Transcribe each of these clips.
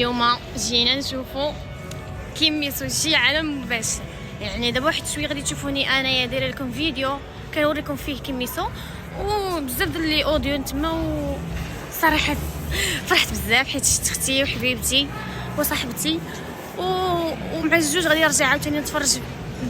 اليوم جينا نشوفوا كيميسو شي على مباشر. يعني دابا واحد شويه غادي تشوفوني انايا دايره لكم فيديو كنوريكم فيه كيميسو وبزاف ديال لي اوديو نتما. وصراحه فرحت بزاف حيت شفت اختي وحبيبتي وصاحبتي ومع الجوج غادي نرجع عاوتاني نتفرج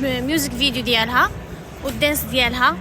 ميوزك فيديو ديالها والدانس ديالها.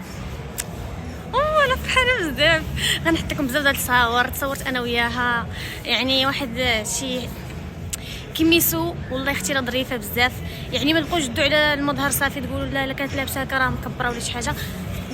انا فرحانه بزاف. غنحط لكم بزاف ديال التصاور تصورت انا وياها. يعني واحد شي كيميسو والله اختي راه ظريفه بزاف. يعني ما تبقوش تدوا على المظهر صافي تقولوا لا كانت لابسه هكا راه مكبره ولا شي حاجه.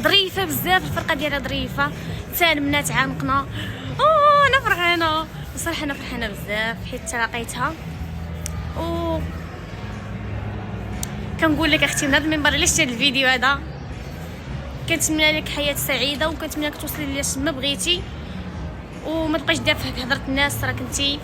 ظريفه بزاف الفرقه ديالها ظريفه تالمنا تعانقنا. انا فرحانه بصراحه انا فرحانه بزاف حيت تلاقيتها و كنقول لك اختي من هذا المنبر علاش شتي هذا الفيديو هذا. كنتمنى لك حياه سعيده وكنتمنى لك توصلي لاش ما بغيتي وما تبقاش دافع في هضره الناس. راه كنتي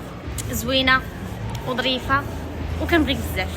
زوينه وظريفه وكنبغيك بزاف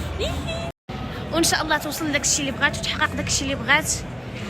وان شاء الله توصل لك الشيء اللي بغات وتحقق داك الشيء اللي بغات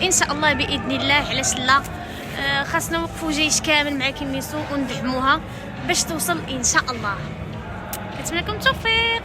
ان شاء الله باذن الله. علاش لا خاصنا نوقفوا جيش كامل مع كيميسو وندعموها باش توصل ان شاء الله. كنتمنى لكم التوفيق.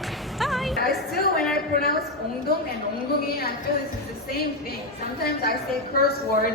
I still, when I pronounce ongdong and ongdongi, I feel this is the same thing. Sometimes I say curse word,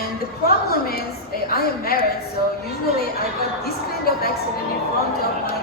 and the problem is I am married, so usually I got this kind of accident in front of my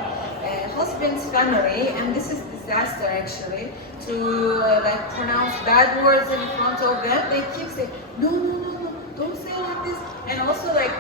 husband's family, and this is disaster actually. To like pronounce bad words in front of them, they keep saying no, don't say like this. And also like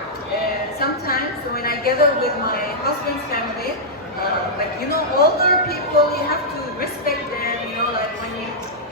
sometimes when I gather with my husband's family. Like older people, you have to respect them. Like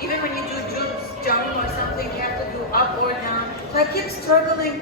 even when you do jump or something, you have to do up or down. So I keep struggling.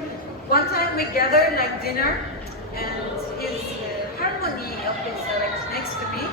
One time we gathered like dinner, and his harmony of his like next to me,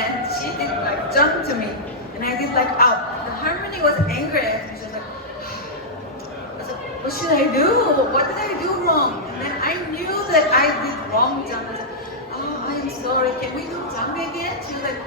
and she did like jump to me, and I did like up. The harmony was angry at me. She was like, I was like, what should I do? What did I do wrong? And then I knew that I did wrong jump. I was like, I'm sorry, can we do jump again? She was like,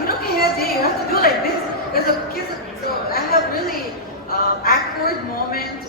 you don't care, you have to do like this. So I have really awkward moments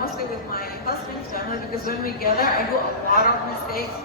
mostly with my husband's family, because when we gather, I do a lot of mistakes,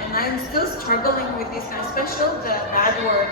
and I'm still struggling with this kind of special the bad word.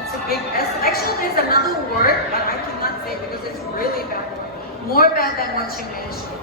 It's a big S. Actually, there's another word, but I cannot say it because it's really bad word. More bad than what you mentioned.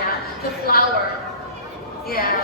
Yeah, the flower. Yeah.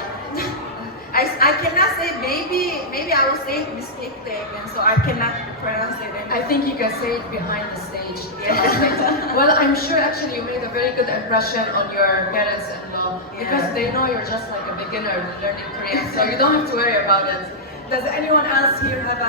I cannot say, maybe I will say it mistakenly again, so I cannot pronounce it anymore. I think you can say it behind the stage. Yeah. Well, I'm sure actually you made a very good impression on your parents-in-law, because they know you're just like a beginner learning Korean, so you don't have to worry about it. Does anyone else here have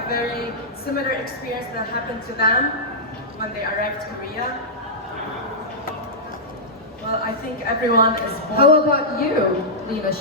a very similar experience that happened to them when they arrived to Korea? Well, I think everyone is born. How about you, Lina?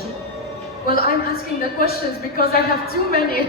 Well, I'm asking the questions because I have too many.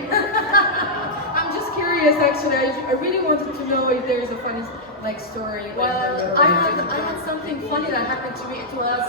I'm just curious, actually. I really wanted to know if there is a funny story. Well, I had something funny that happened to me. It was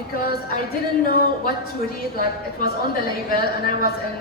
because I didn't know what to read. Like it was on the label, and I was in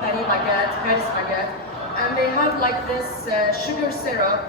Paris baguette, and they have like this sugar syrup,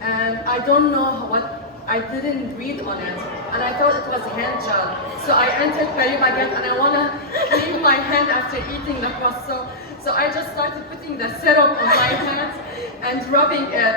and I don't know what. I didn't read on it, and I thought it was hand gel. So I entered Paris baguette, and I wanna clean my hand after eating the croissant. So I just started putting the syrup on my hands and rubbing it.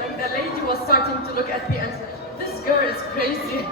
And the lady was starting to look at me and said, "This girl is crazy."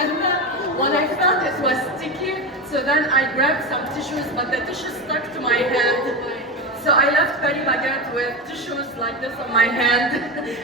And then when I felt it was sticky, so then I grabbed some tissues, but the tissues stuck to my hand. So I left Paris baguette with tissues like this on my hand,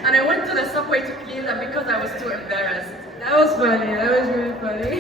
and I went to the subway to clean them because I was too embarrassed. That was funny. That was really funny.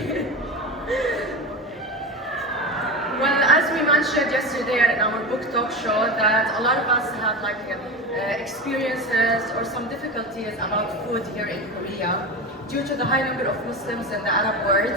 Well, as we mentioned yesterday in our book talk show, that a lot of us have experiences or some difficulties about food here in Korea. Due to the high number of Muslims in the Arab world,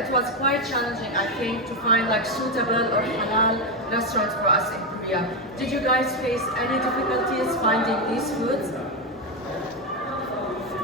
it was quite challenging, I think, to find suitable or halal restaurants for us in Korea. Did you guys face any difficulties finding these foods?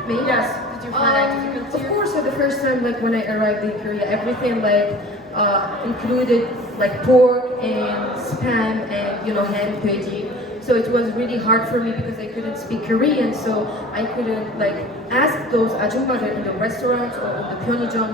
Me? Yes. Did you find any difficulties? Of course, at the first time, when I arrived in Korea, everything included pork and spam and ham veggie. So it was really hard for me because I couldn't speak Korean, so I couldn't ask those ajumma들 in the restaurants or in the Pyeongchang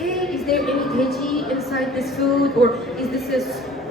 hey, is there any veggie inside this food, or is this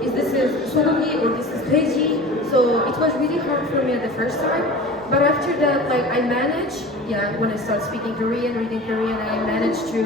is this is sogi or this is veggie. So it was really hard for me at the first time. But after that, like I managed, when I started speaking Korean, reading Korean, I managed to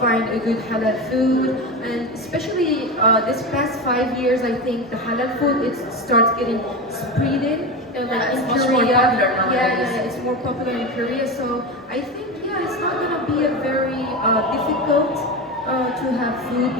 find a good halal food. And especially this past 5 years, I think the halal food it starts getting spreaded. Like it's in much Korea. more popular nowadays. It's more popular in Korea. So I think it's not gonna be a very difficult to have food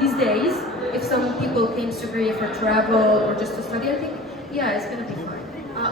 these days. If some people came to Korea for travel or just to study, I think it's gonna be fine.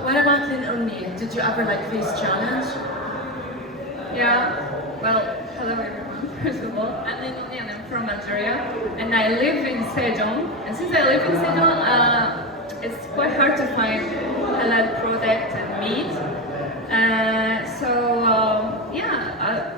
What about Lin Unmi? Did you ever like face challenge? Yeah, well, hello everyone, first of all. I'm Lin Unmi and I'm from Algeria. And I live in Sejong. And since I live in Sejong, it's quite hard to find halal product and meat.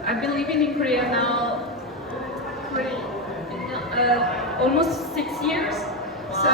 I've been living in Korea now for almost 6 years. So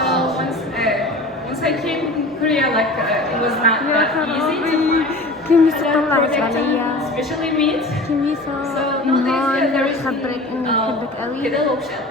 once I came to Korea, it was not that easy to find كميسة halal طلعت product, عليا especially meat. كميسة So إيمان nowadays, there is خبرت إني بحبك قوي كده option.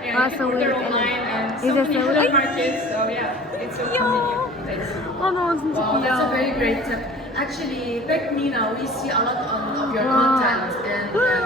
And you can order سويت online and so إذا many سويت halal markets. So yeah, it's so convenient. Thanks. Wow, that's a very great tip. Actually, back Mina, we see a lot of your content in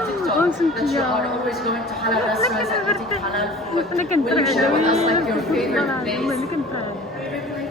TikTok that you are always going to halal restaurants and eating halal food. Will you share with us like your favorite place?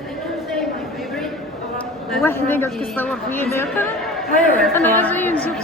I can say my favorite واحدة قالت تصور فيا ديرها Thai restaurant. أنا جاية نشوف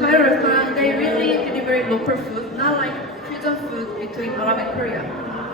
Thai restaurant, they really deliver local food, not like fusion food between Arab and Korea.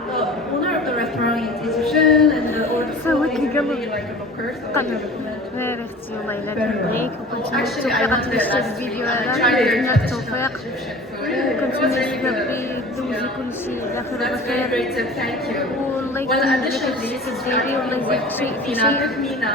The owner of the restaurant is Egyptian and all the food سويت is لي really قلب like local, so I قلب recommend. غير اختي والله الا كنبغيك وكنت Actually, I توفيق went there تنشر last week الفيديو and I هذا tried their كنا traditional توفيق Egyptian food. وكنت It was really good. نتسبب دوزي كل شيء داخل That's very البخير great tip, thank you. والله Well, يكون لك additionally, شيء since we are كديري والله talking يزيد with شيء في Mina, شيء Mina,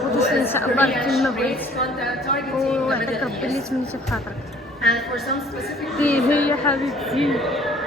who وتصل ان is شاء الله Korean, كلمة she بغيت creates content targeting the وعطيك Middle ربي اللي East. تمنيتي في خاطرك And for some specific دي reason, هي حبيبتي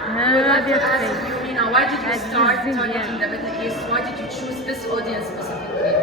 I would like هذه to ask اختي you, Mina, why did you As start you see, targeting yeah. the Middle East? Why did you choose this audience specifically?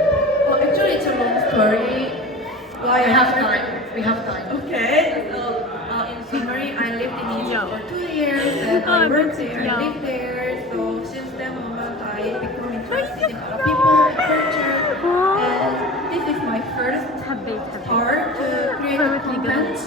Well, actually, it's a long story. Why We I have time. We have time. Okay, so in summary, I lived in Egypt for 2 years and I Oh, worked that's there, young. I lived there. So since that moment, I become interested in Arab people and culture. And this is my first حبيت part to create Favorite content.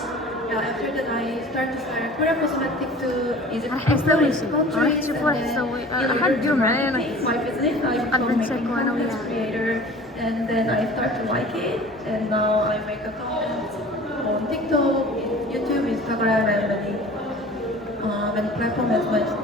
After that, I started to start Korean cosmetic to Egypt راح أسوي شيء. countries, راح تشوفوا راح and then أسوي. in راح order تجوا to معايا أنا. maintain my business, I قلبت become making شكوى أنا content وياها. creator, and then I start to like it, and now I make a content on TikTok, YouTube, Instagram, and many platforms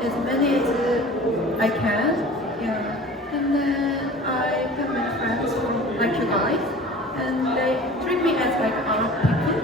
as many as I can. And then I have many friends from like you guys, and they treat me as like Arab people.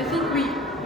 I think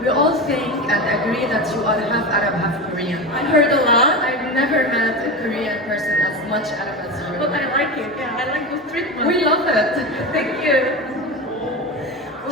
we all think and agree that you are half Arab, half Korean. I heard a lot. I've never met a Korean person as much Arab as you. But I like it. I like the treatment. We love it. Thank you.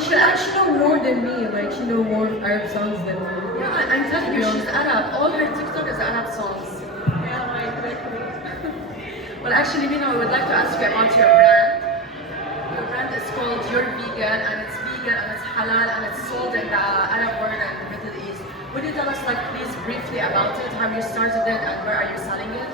She actually know more than me. Like she know more Arab songs than me. Yeah, I'm telling you, she's Arab. All her TikTok is Arab songs. Well, actually, Mina, we would like to ask you about your brand. Your brand is called You're Vegan, and it's vegan, and it's halal, and it's sold in the Arab world and the Middle East. Would you tell us, like, please briefly about it, how you started it, and where are you selling it?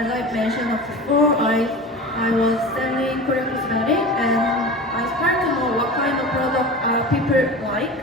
As I mentioned before, I was selling Korean cosmetic, and I started to know what kind of product people like.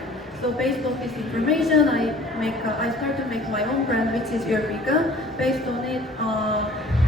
So based on this information, I started to make my own brand, which is Your Vegan. Based on it,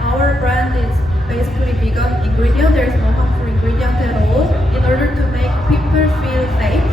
our brand is basically vegan ingredient. There is no harmful ingredient at all. In order to make people feel safe,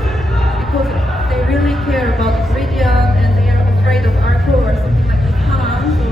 because they really care about ingredient and they are afraid of alcohol or something like this harm. So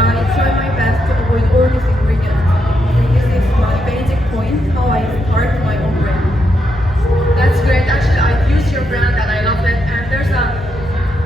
I try my best to avoid all these ingredients. And this is my basic point how I start my own brand. That's great. Actually, I've used your brand, and I love it. And there's a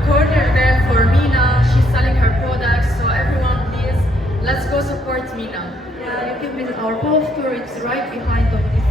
corner there for Mina. She's selling her products. So everyone, please, let's go support Mina. Yeah, you can visit our post store. It's right behind on this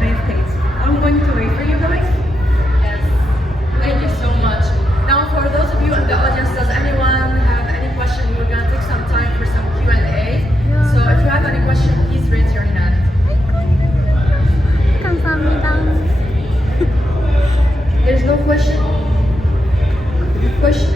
main page. I'm going to wait for you guys. Yes. Thank you so much. Now, for those of you in the audience, does anyone have any question? We're gonna take some time for some Q&A. So if you have any question, please raise your hand. 감사합니다. There's no question? Question?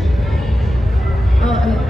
Oh, yeah.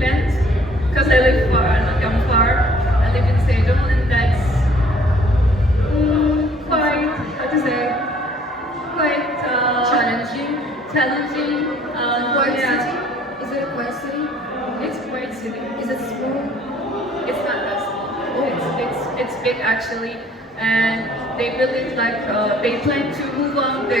it's big actually, and they believe like they plan to move on the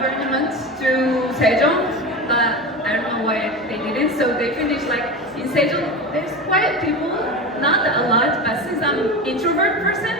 government to Sejong, but I don't know why they didn't. So they finished like in Sejong. There's quiet people, not a lot, but since I'm introvert person,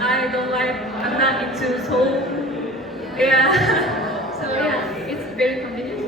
I'm not into Seoul. Yeah. So yeah, it's very convenient.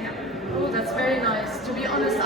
Yeah. Oh, that's very nice. To be honest,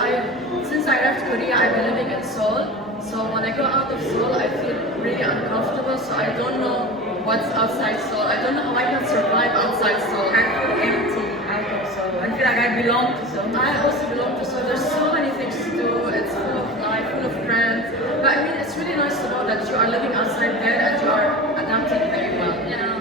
since I left Korea, I've been living in Seoul. So when I go out of Seoul, I feel really uncomfortable. So I don't know what's outside Seoul. I don't know how I can survive outside Seoul. I feel empty out of Seoul. I feel like I belong to Seoul. I also belong to Seoul. There's so many things to do. It's full of life, full of friends. But I mean, it's really nice to know that you are living outside there and you are adapting very well. Yeah.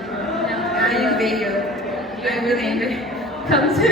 I envy you. I really envy you. Come to me.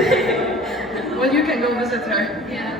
Well, you can go visit her. Yeah.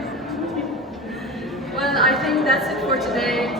Well, I think that's it for today.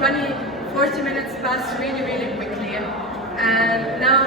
40 minutes passed really, really quickly. And now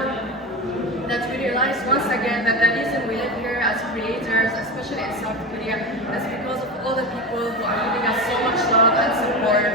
that we realize once again that the reason we live here as creators, especially in South Korea, is because of all the people who are giving us so much love and support.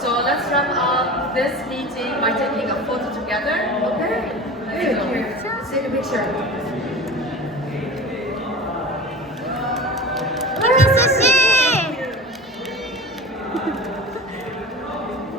So let's wrap up this meeting by taking a photo together. Okay? Let's go. Let's take a picture. 김미수 씨.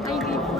아이고 이뻐라.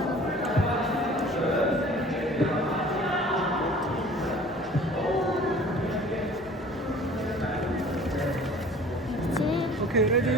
Okay, ready?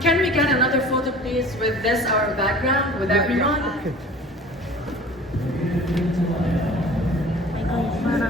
Can we get another photo, please, with this our background, with everyone? Okay. 아이고 이뻐라.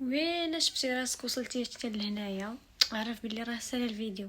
وين شفتي راسك وصلتي حتى لهنايا؟ عرف بلي راه سالا الفيديو.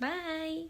باي.